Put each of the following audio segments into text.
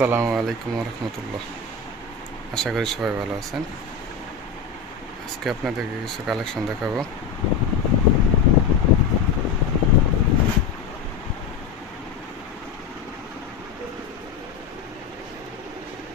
আসসালামু আলাইকুম রহমতুল্লাহ। আশা করি সবাই ভালো আছেন। আজকে আপনাদেরকে কিছু কালেকশন দেখাবো।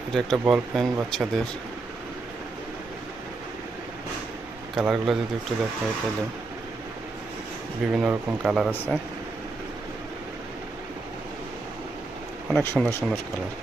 এটা একটা বল পেন বাচ্চাদের। কালারগুলো যদি একটু দেখাই তাহলে বিভিন্ন রকম কালার আছে, অনেক সুন্দর সুন্দর কালার।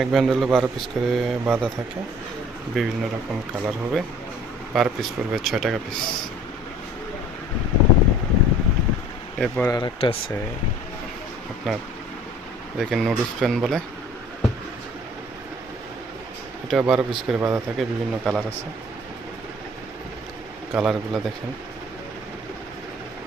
এক ব্যান্ডেলে 12 পিস করে বাঁধা থাকে, বিভিন্ন রকম কালার হবে। পার পিস পড়বে 6 টাকা পিস। এরপর আর একটা আছে আপনার, দেখেন নুডলস পেন বলে, এটা 12 পিস করে বাঁধা থাকে, বিভিন্ন কালার আছে। কালারগুলো দেখেন,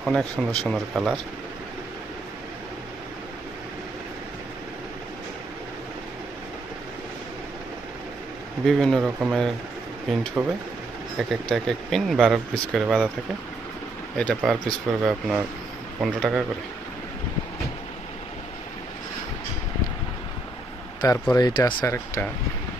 অনেক সুন্দর সুন্দর কালার। বিভিন্ন রকমের প্রিন্ট হবে, এক এক পিন 12 পিস করে বাঁধা থাকে। এটা পার পিস পড়বে আপনার 15 টাকা করে। তারপরে এটা আছে আরেকটা,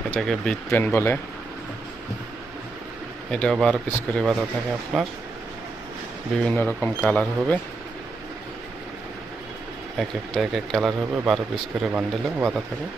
এটাকে বিট পেন বলে, এটাও 12 পিস করে বাঁধা থাকে আপনার, বিভিন্ন রকম কালার হবে, এক এক কালার হবে, 12 পিস করে বান্ডেলেও বাঁধা থাকে।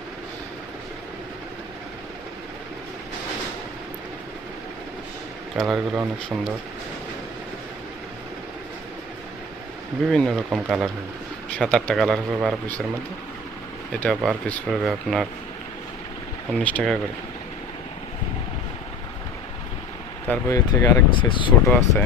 কালারগুলো অনেক সুন্দর, বিভিন্ন রকম কালার হবে, 7-8টা কালার হবে 12 পিসের মধ্যে। এটা পার পিস পড়বে আপনার 19 টাকা করে। তারপরে এর থেকে আরেক সাইজ ছোটো আছে,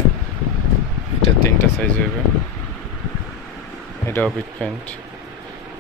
এটা 3টা সাইজ হবে। এটাও বিট পেন্ট,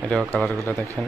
এটাও কালারগুলো দেখেন,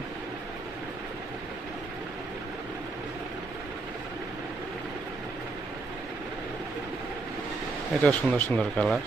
এটাও সুন্দর সুন্দর কালার।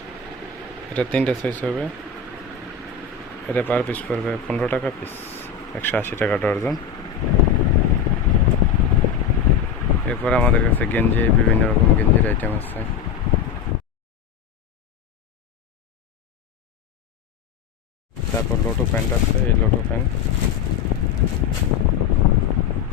এটা 3টা সাইজ হবে। এটা পার পিস পড়বে 15 টাকা পিস, 180 টাকা ডর্জন। এরপর আমাদের কাছে গেঞ্জি, বিভিন্ন রকম গেঞ্জির আইটেম আছে। তারপর লোটো প্যান্ট আছে, এই লোটো প্যান্ট,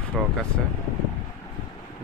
ফ্রক আছে।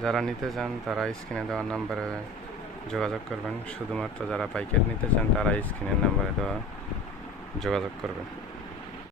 যারা নিতে চান তারা স্ক্রিনে দেওয়া নাম্বারে যোগাযোগ করবেন। শুধুমাত্র যারা পাইকারি নিতে চান তারা স্ক্রিনের নাম্বারে দেওয়া যোগাযোগ করবেন।